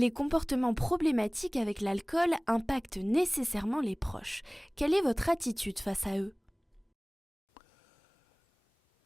Les comportements problématiques avec l'alcool impactent nécessairement les proches. Quelle est votre attitude face à eux?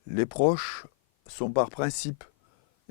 Les proches sont par principe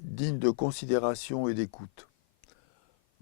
dignes de considération et d'écoute.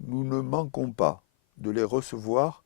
Nous ne manquons pas de les recevoir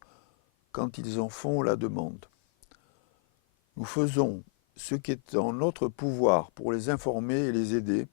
quand ils en font la demande. Nous faisons ce qui est en notre pouvoir pour les informer et les aider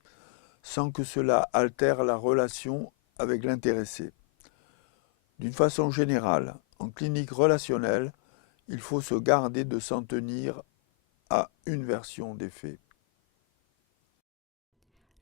sans que cela altère la relation avec l'intéressé. D'une façon générale, en clinique relationnelle, il faut se garder de s'en tenir à une version des faits.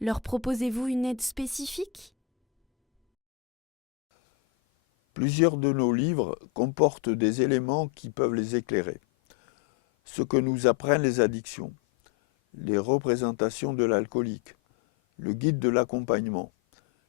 Leur proposez-vous une aide spécifique? Plusieurs de nos livres comportent des éléments qui peuvent les éclairer. Ce que nous apprennent les addictions, les représentations de l'alcoolique, le guide de l'accompagnement,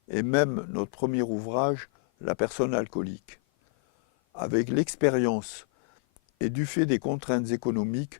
et même notre premier ouvrage, La personne alcoolique. Avec l'expérience et du fait des contraintes économiques,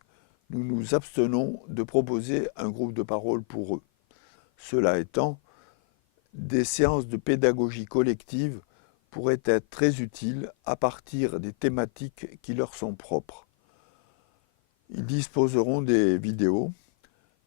nous nous abstenons de proposer un groupe de parole pour eux. Cela étant, des séances de pédagogie collective pourraient être très utiles à partir des thématiques qui leur sont propres. Ils disposeront des vidéos.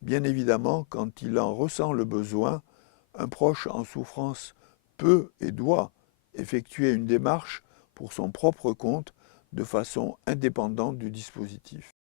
Bien évidemment, quand il en ressent le besoin, un proche en souffrance peut et doit effectuer une démarche pour son propre compte de façon indépendante du dispositif.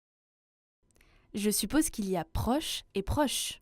Je suppose qu'il y a proche et proche.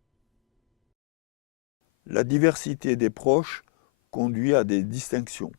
La diversité des proches conduit à des distinctions.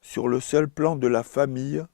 Sur le seul plan de la famille,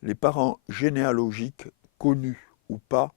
les parents généalogiques, connus ou pas,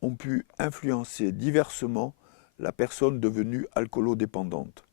ont pu influencer diversement la personne devenue alcoolodépendante.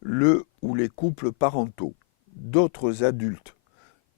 Le ou les couples parentaux, d'autres adultes,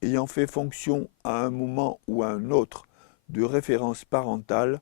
ayant fait fonction à un moment ou à un autre de référence parentale,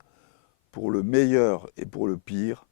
pour le meilleur et pour le pire,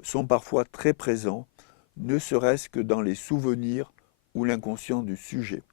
sont parfois très présents, ne serait-ce que dans les souvenirs ou l'inconscient du sujet.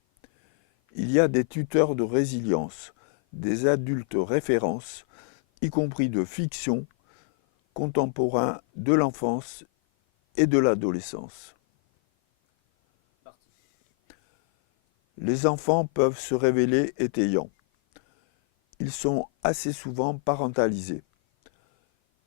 Il y a des tuteurs de résilience, des adultes références, y compris de fiction, contemporains de l'enfance et de l'adolescence. Les enfants peuvent se révéler étayants. Ils sont assez souvent parentalisés.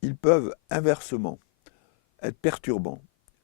Ils peuvent inversement être perturbants,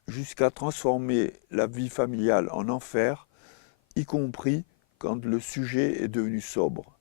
jusqu'à transformer la vie familiale en enfer, y compris quand le sujet est devenu sobre.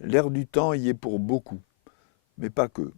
L'air du temps y est pour beaucoup, mais pas que.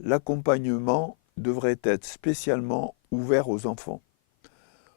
L'accompagnement devrait être spécialement ouvert aux enfants.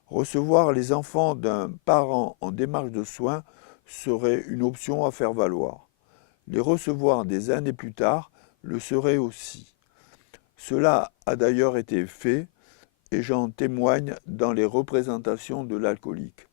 Recevoir les enfants d'un parent en démarche de soins serait une option à faire valoir. Les recevoir des années plus tard le serait aussi. Cela a d'ailleurs été fait et j'en témoigne dans les représentations de l'alcoolique.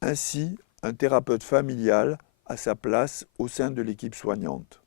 Ainsi, un thérapeute familial a sa place au sein de l'équipe soignante.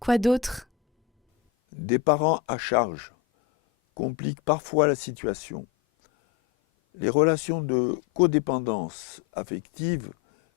Quoi d'autre? Des parents à charge compliquent parfois la situation. Les relations de codépendance affective,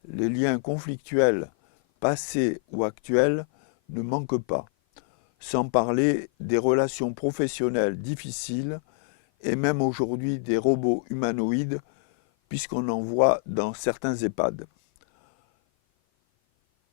les liens conflictuels, passés ou actuels, ne manquent pas, sans parler des relations professionnelles difficiles et même aujourd'hui des robots humanoïdes, puisqu'on en voit dans certains EHPAD.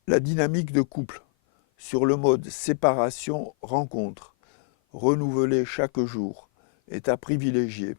La dynamique de couple, sur le mode séparation-rencontre, renouvelée chaque jour, est à privilégier,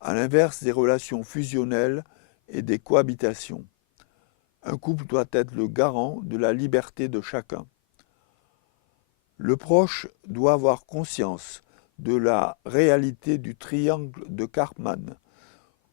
à l'inverse des relations fusionnelles et des cohabitations. Un couple doit être le garant de la liberté de chacun. Le proche doit avoir conscience de la réalité du triangle de Karpman,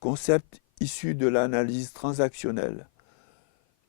concept issu de l'analyse transactionnelle,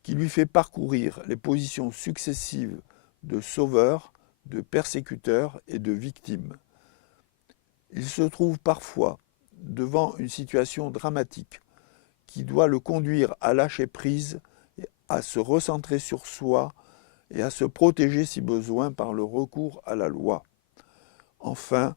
qui lui fait parcourir les positions successives de sauveur, de persécuteur et de victime. Il se trouve parfois devant une situation dramatique qui doit le conduire à lâcher prise, à se recentrer sur soi et à se protéger si besoin par le recours à la loi. Enfin,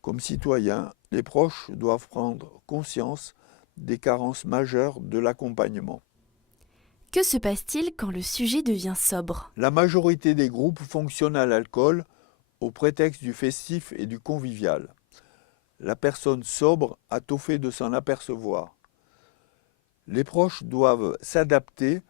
comme citoyens, les proches doivent prendre conscience des carences majeures de l'accompagnement. Que se passe-t-il quand le sujet devient sobre? La majorité des groupes fonctionnent à l'alcool au prétexte du festif et du convivial. la personne sobre a tôt fait de s'en apercevoir. Les proches doivent s'adapter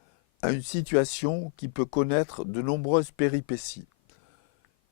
à une situation qui peut connaître de nombreuses péripéties.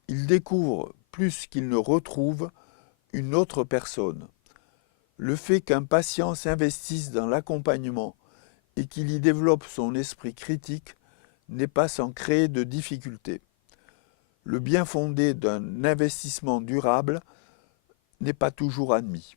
Ils découvrent plus qu'ils ne retrouvent une autre personne. Le fait qu'un patient s'investisse dans l'accompagnement et qu'il y développe son esprit critique n'est pas sans créer de difficultés. Le bien fondé d'un investissement durable n'est pas toujours admis.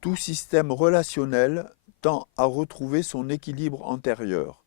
Tout système relationnel tend à retrouver son équilibre antérieur.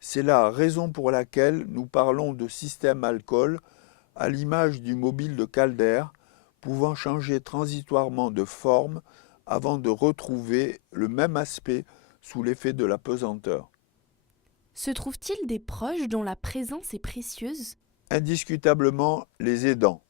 C'est la raison pour laquelle nous parlons de système alcool à l'image du mobile de Calder, pouvant changer transitoirement de forme avant de retrouver le même aspect sous l'effet de la pesanteur. Se trouve-t-il des proches dont la présence est précieuse? Indiscutablement les aidants,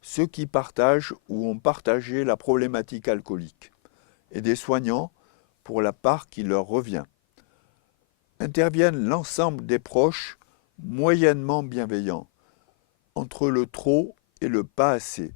ceux qui partagent ou ont partagé la problématique alcoolique, et des soignants pour la part qui leur revient. Interviennent l'ensemble des proches moyennement bienveillants, entre le trop et le pas assez,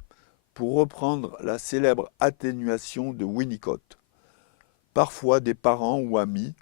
pour reprendre la célèbre atténuation de Winnicott. Parfois des parents ou amis,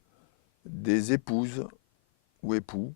des épouses ou époux,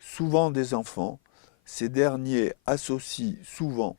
souvent des enfants, ces derniers associent souvent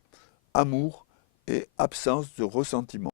amour et absence de ressentiment.